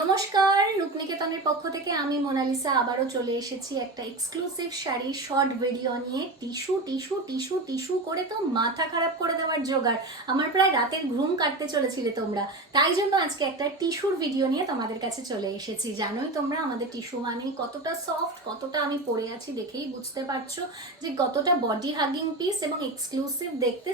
নমস্কার, রূপনিকেতনের পক্ষ থেকে আমি মোনালিসা আবারও চলে এসেছি একটা এক্সক্লুসিভ শাড়ির শর্ট ভিডিও নিয়ে। টিস্যু টিস্যু টিস্যু টিস্যু করে তো মাথা খারাপ করে দেওয়ার জোগাড়। আমার প্রায় রাতের ঘুম কাটতে চলেছিলে তোমরা, তাই জন্য আজকে একটা টিস্যুর ভিডিও নিয়ে তোমাদের কাছে চলে এসেছি। জানোই তোমরা আমাদের টিস্যু মানে কতটা সফট, কতটা আমি পরে আছি দেখেই বুঝতে পারছো যে কতটা বডি হাগিং পিস এবং এক্সক্লুসিভ দেখতে।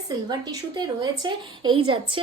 সিলভার টিস্যুতে রয়েছে, এই যাচ্ছে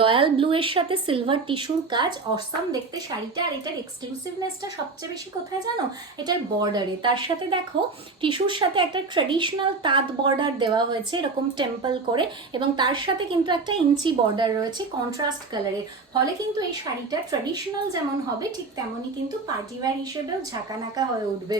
রয়্যাল ব্লু এর সাথে সিলভার টিস্যুর কাজ। অসম দেখতে শাড়িটা। আর এটার এক্সক্লুসিভনেসটা সবচেয়ে বেশি কোথায় জানো? এটার বর্ডারে। তার সাথে দেখো টিস্যুর সাথে একটা ট্র্যাডিশনাল তাঁত বর্ডার দেওয়া হয়েছে এরকম টেম্পল করে, এবং তার সাথে কিন্তু একটা ইঞ্চি বর্ডার রয়েছে কন্ট্রাস্ট কালারের। ফলে কিন্তু এই শাড়িটা ট্র্যাডিশনাল যেমন হবে ঠিক তেমনই কিন্তু পার্টিওয়্যার হিসেবেও ঝাঁকানাকা হয়ে উঠবে।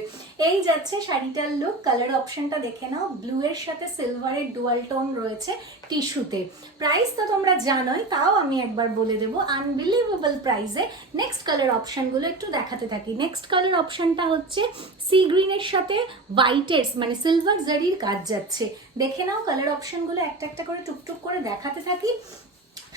এই যাচ্ছে শাড়িটার লুক। কালার অপশনটা দেখে নাও, ব্লু এর সাথে সিলভারের ডুয়াল টোন রয়েছে টিস্যুতে। প্রাইস তো তোমরা জানোই, তাও আমি একবার বলে দেবো আনবিলিভেবল প্রাইসে। নেক্সট কালার অপশনগুলো একটু দেখাতে থাকি। নেক্সট কালার অপশনটা হচ্ছে সি গ্রিনের সাথে হোয়াইটের মানে সিলভার জারির কাজ যাচ্ছে। দেখে নাও কালার অপশনগুলো একটা একটা করে টুকটুক করে দেখাতে থাকি।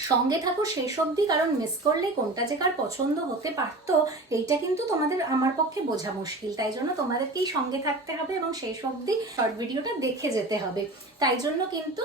সঙ্গে থাকো শেষ অবধি, কারণ মিস করলে কোনটা যে কার পছন্দ হতে পারতো এইটা কিন্তু তোমাদের আমার পক্ষে বোঝা মুশকিল। তাই জন্য তোমাদেরকেই সঙ্গে থাকতে হবে এবং শেষ অবধি শর্ট ভিডিওটা দেখে যেতে হবে। তাই জন্য কিন্তু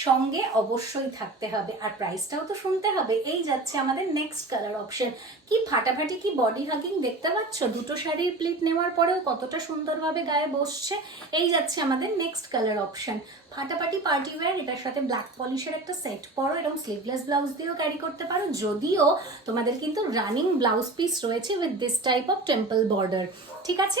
সঙ্গে অবশ্যই থাকতে হবে, আর প্রাইসটাও তো শুনতে হবে। এই যাচ্ছে আমাদের নেক্সট কালার অপশন। কি ফাটাফাটি, কি বডি হাগিং দেখতে পাচ্ছ? দুটো শাড়ির প্লিট নেওয়ার পরেও কতটা সুন্দরভাবে গায়ে বসছে। এই যাচ্ছে আমাদের নেক্সট কালার অপশন। ফাটাফাটি পার্টি ওয়্যার, এটার সাথে ব্ল্যাক পলিশের একটা সেট পরো, এবং স্লিভলেস ব্লাউজ দিয়েও ক্যারি করতে পারো। যদিও তোমাদের কিন্তু রানিং ব্লাউজ পিস রয়েছে with this type of temple border. ঠিক আছে,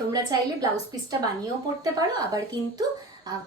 তোমরা চাইলে ব্লাউজ পিসটা বানিয়েও পড়তে পারো, আবার কিন্তু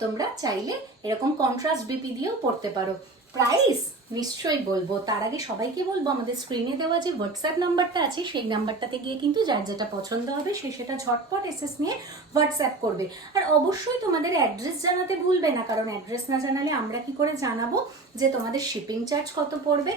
তোমরা চাইলে এরকম কন্ট্রাস্ট বিপি দিয়েও পড়তে পারো। প্রাইস নিশ্চয়ই বলবো, তার আগে সবাইকে বলবো আমাদের স্ক্রিনে দেওয়া যে হোয়াটসঅ্যাপ নাম্বারটা আছে সেই নাম্বারটাতে গিয়ে কিন্তু যার যেটা পছন্দ হবে সে সেটা ঝটপট এসএস নিয়ে হোয়াটসঅ্যাপ করবে। আর অবশ্যই তোমাদের অ্যাড্রেস জানাতে ভুলবে না, কারণ অ্যাড্রেস না জানালে আমরা কি করে জানাবো যে তোমাদের শিপিং চার্জ কত পড়বে।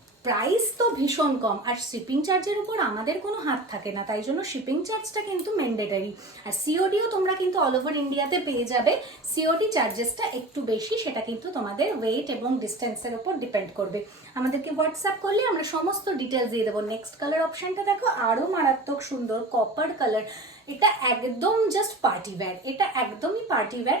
প্রাইস তো ভীষণ কম, আর শিপিং চার্জের উপর আমাদের কোনো হাত থাকে না, তাই জন্য শিপিং চার্জটা কিন্তু ম্যান্ডেটারি। আর সিওডিও তোমরা কিন্তু অল ওভার ইন্ডিয়াতে পেয়ে যাবে। সিওডি চার্জেসটা একটু বেশি, সেটা কিন্তু তোমাদের ওয়েট এবং ডিস্টেন্সের উপর ডিপেন্ড করবে। আমাদেরকে হোয়াটসঅ্যাপ করলে আমরা সমস্ত ডিটেলস দিয়ে দেবো। নেক্সট কালার অপশনটা দেখো, আরও মারাত্মক সুন্দর কপার কালার। এটা একদম জাস্ট পার্টি ওয়্যার, এটা একদমই পার্টি ওয়্যার।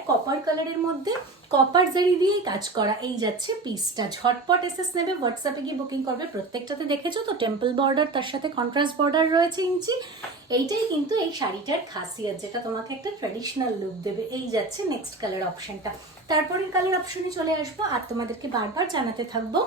কপার কালারের মধ্যে কপার জারি দিয়েই কাজ করা। এই যাচ্ছে পিসটা। ঝটপট এসএস নেবে, হোয়াটসঅ্যাপে গিয়ে বুকিং করবে। প্রত্যেকটাতে দেখেছো তো টেম্পল বর্ডার, তার সাথে কন্ট্রাস্ট বর্ডার রয়েছে ইঞ্চি। এইটাই কিন্তু এই শাড়িটার খাসিয়ত, যেটা তোমাকে একটা ট্র্যাডিশনাল লুক দেবে। এই যাচ্ছে নেক্সট কালার অপশনটা। তারপরের কালার অপশনে চলে আসবো, আর তোমাদেরকে বারবার জানাতে থাকবো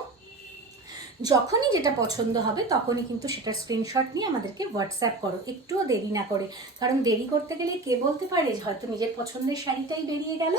যখনই যেটা পছন্দ হবে তখনই কিন্তু সেটার স্ক্রিনশট নিয়ে আমাদেরকে হোয়াটসঅ্যাপ করো, একটুও দেরি না করে। কারণ দেরি করতে গেলে কে বলতে পারে হয়তো নিজের পছন্দের শাড়িটাই বেরিয়ে গেল।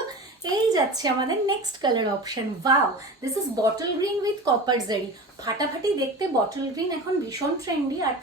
এই যাচ্ছে আমাদের next colour option. Wow, this is bottle green with copper জারি। ফাটাফাটি দেখতে বটল গ্রিন এখন ভীষণ ট্রেন্ডি আর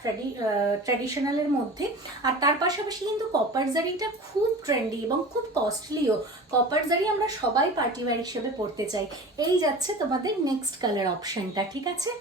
ট্র্যাডিশনালের মধ্যে। আর তার পাশাপাশি কিন্তু কপার জারিটা খুব ট্রেন্ডি এবং খুব কস্টলিও। কপার জারি আমরা সবাই পার্টিওয়্যার হিসেবে পড়তে চাই। এই যাচ্ছে তোমাদের নেক্সট কালার অপশনটা। ঠিক আছে,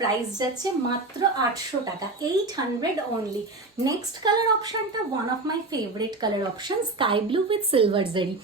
প্রাইস যাচ্ছে মাত্র 800 টাকা, 800 অনলি। নেক্সট কালার অপশনটা one of my favourite colour option, sky blue with silver জারি।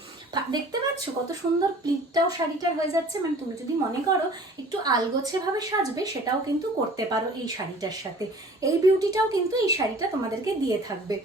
দেখতে পাচ্ছ কত সুন্দর প্লিটটাও শাড়িটার হয়ে যাচ্ছে। মানে তুমি যদি মনে করো একটু আলগোছে ভাবে সাজবে, সেটাও কিন্তু করতে পারো এই শাড়িটার সাথে। এই বিউটিটাও কিন্তু এই শাড়িটা তোমাদেরকে দিয়ে থাকবে।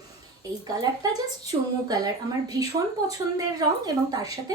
এই কালারটা জাস্ট চুমু কালার, আমার ভীষণ পছন্দের রং, এবং তার সাথে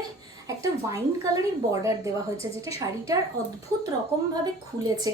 একটা ওয়াইন কালারের বর্ডার দেওয়া হয়েছে, যেটা শাড়িটার অদ্ভুত রকমভাবে খুলেছে।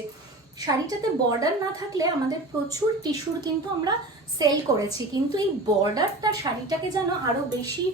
শাড়িটাতে বর্ডার না থাকলে আমাদের প্রচুর টিস্যুর কিন্তু আমরা সেল করেছি, কিন্তু এই বর্ডারটা শাড়িটাকে যেন আরো বেশি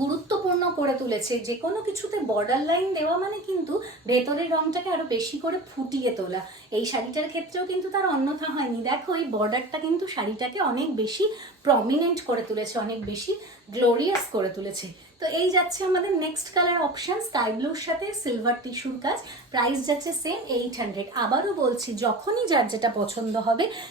গুরুত্বপূর্ণ করে তুলেছে। যে কোনো কিছুতে বর্ডার লাইন দেওয়া মানে কিন্তু ভেতরের রংটাকে আরো বেশি করে ফুটিয়ে তোলা। এই শাড়িটার ক্ষেত্রেও কিন্তু তার অন্যথা হয়নি। দেখো এই বর্ডারটা কিন্তু শাড়িটাকে অনেক বেশি প্রমিনেন্ট করে তুলেছে, অনেক বেশি গ্লোরিয়াস করে তুলেছে। তো এই যাচ্ছে আমাদের নেক্সট কালার অপশন, স্কাই ব্লুর সাথে সিলভার টিস্যুর কাজ। প্রাইস যাচ্ছে সেম 800। আবারও বলছি, যখনই যার যেটা পছন্দ হবে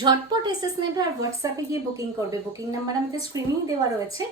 ঝটপট এসএস নেবে আর হোয়াটসঅ্যাপে গিয়ে বুকিং করবে। বুকিং নাম্বার আমাদের স্ক্রিনেই দেওয়া রয়েছে।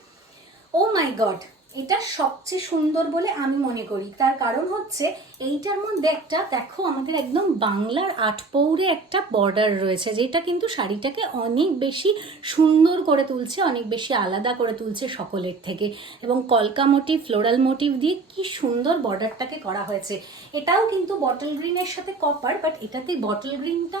ও মাই গড, এটা সবচেয়ে সুন্দর বলে আমি মনে করি। তার কারণ হচ্ছে এইটার মধ্যে একটা দেখো আমাদের একদম বাংলার আটপৌরে একটা বর্ডার রয়েছে, যেটা কিন্তু শাড়িটাকে অনেক বেশি সুন্দর করে তুলছে, অনেক বেশি আলাদা করে তুলছে সকলের থেকে। এবং কলকা মোটিভ, ফ্লোরাল মোটিভ দিয়ে কি সুন্দর বর্ডারটাকে করা হয়েছে। এটাও কিন্তু বটল গ্রিনের সাথে কপার, বাট এটাতে বটল গ্রিনটা,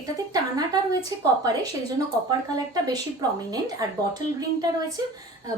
এটাতে টানাটা রয়েছে কপারে, সেই জন্য কপার কালারটা বেশি প্রমিনেন্ট, আর বটল গ্রিনটা রয়েছে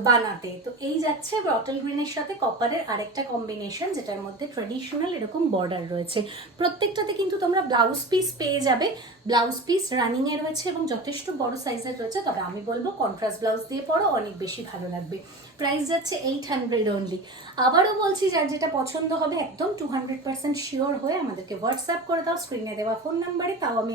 বানাতে। তো এই যাচ্ছে বটল গ্রিনের সাথে কপারের আরেকটা কম্বিনেশন, যেটার মধ্যে ট্র্যাডিশনাল এরকম বর্ডার রয়েছে। প্রত্যেকটাতে কিন্তু তোমরা ব্লাউজ পিস পেয়ে যাবে। ব্লাউজ পিস রানিং এ রয়েছে এবং যথেষ্ট বড় সাইজের রয়েছে, তবে আমি বলবো কন্ট্রাস্ট ব্লাউজ দিয়ে পরো, অনেক বেশি ভালো লাগবে। প্রাইস যাচ্ছে 800 অনলি। আবারও বলছি, যার যেটা পছন্দ হবে একদম 200% শিওর হয়ে আমাদেরকে হোয়াটসঅ্যাপ করে দাও স্ক্রিনে দেওয়া ফোন নাম্বারে। তাও আমি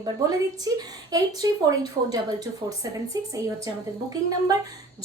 একবার বলে দিচ্ছি, 8348422476, এই হচ্ছে আমাদের বুকিং নাম্বার।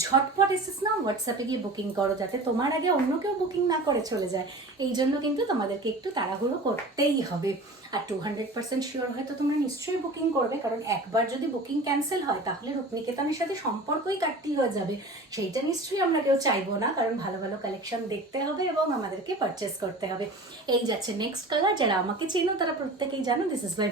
ঝটপট এসেস না, হোয়াটসঅ্যাপে গিয়ে বুকিং করো, যাতে তোমার আগে অন্য কেউ বুকিং না করে চলে যায়। এই জন্য কিন্তু তোমাদেরকে একটু তাড়াহুড়ো করতেই হবে। আর 200% শিওর হয়ে তো তোমরা নিশ্চয়ই বুকিং করবে, কারণ একবার যদি বুকিং ক্যান্সেল হয় তাহলে রূপনিকেতনের সাথে সম্পর্কই কাটতি হয়ে যাবে। সেইটা নিশ্চয়ই আমরা কেউ চাইবো না, কারণ ভালো ভালো কালেকশন দেখতে হবে এবং আমাদেরকে পারচেস করতে হবে। এই যাচ্ছে নেক্সট কালার। যারা আমাকে চেনো তারা প্রত্যেকেই জানো, this is my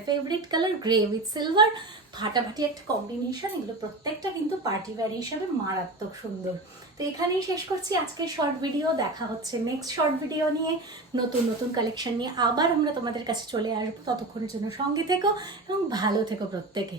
favourite colour, grey with silver. ফাটাফাটি একটা কম্বিনেশন, এগুলো প্রত্যেকটা কিন্তু পার্টি ওয়্যার হিসাবে মারাত্মক সুন্দর। তো এখানেই শেষ করছি আজকের শর্ট ভিডিও। দেখা হচ্ছে নেক্সট শর্ট ভিডিও নিয়ে, নতুন নতুন কালেকশন নিয়ে আবার আমরা তোমাদের কাছে চলে আসবো। ততক্ষণের জন্য সঙ্গে থেকো এবং ভালো থেকো প্রত্যেকে।